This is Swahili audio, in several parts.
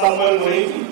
Samuel Murigi.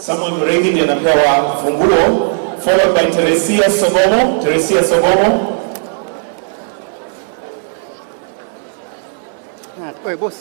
Samuel Murigi ndiye anapewa funguo, followed by Teresia Sogomo. Teresia Sogomo. Oi boss,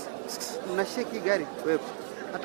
unashiki gari wewe.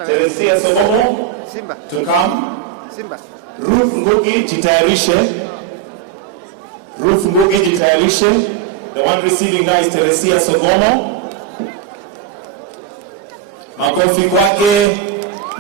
Teresia Sogomo. Simba. To come. Simba. Ruth Ngugi jitayarishe. Ruth Ngugi jitayarishe. The one receiving now is Teresia Sogomo. Makofi kwake,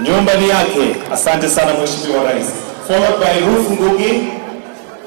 nyumba ni yake. Asante sana Mheshimiwa Rais. Followed by Ruth Ngugi.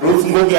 Ruth Ngugi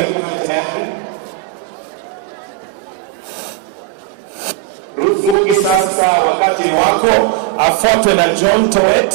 Ruth Ngugi sasa wakati wako, afuatwe na John Toet.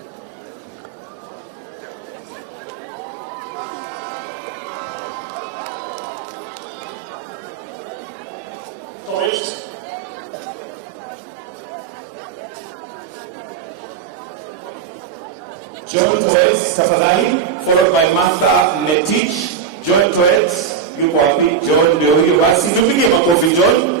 John Toet, tafadhali, followed by Martha Netich. John Toet, yuko wapi? John ndio huyo basi. Tupige makofi John.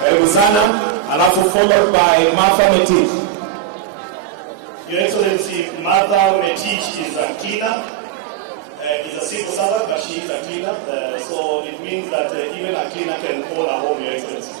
Karibu sana. Alafu followed by Martha Netich. Your Excellency, Martha Netich is a cleaner. Is a civil servant, but she is a cleaner. So it means that even a cleaner can call her home, Your Excellency.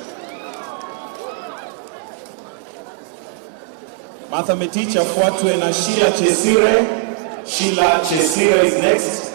Martha Metich afuatwe na Sheila Chesire. Sheila Chesire is next.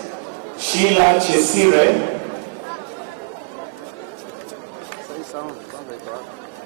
Sheila Chesire.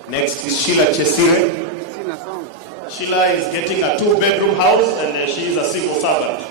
Next is Sheila Chesire. Sheila is getting a 2-bedroom house and she is a civil servant.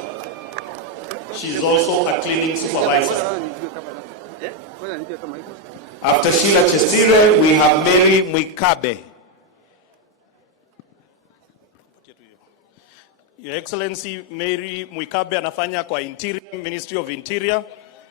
She is also a cleaning supervisor. After Sheila Chesire, we have Mary Mwikabe. Your Excellency, Mary Mwikabe anafanya kwa Interior, Ministry of Interior,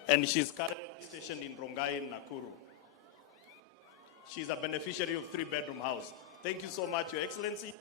and she's currently stationed in Rongai, Nakuru. She's a beneficiary of 3-bedroom house. Thank you so much, Your Excellency.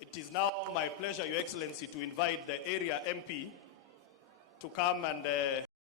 It is now my pleasure, Your Excellency, to invite the area MP to come and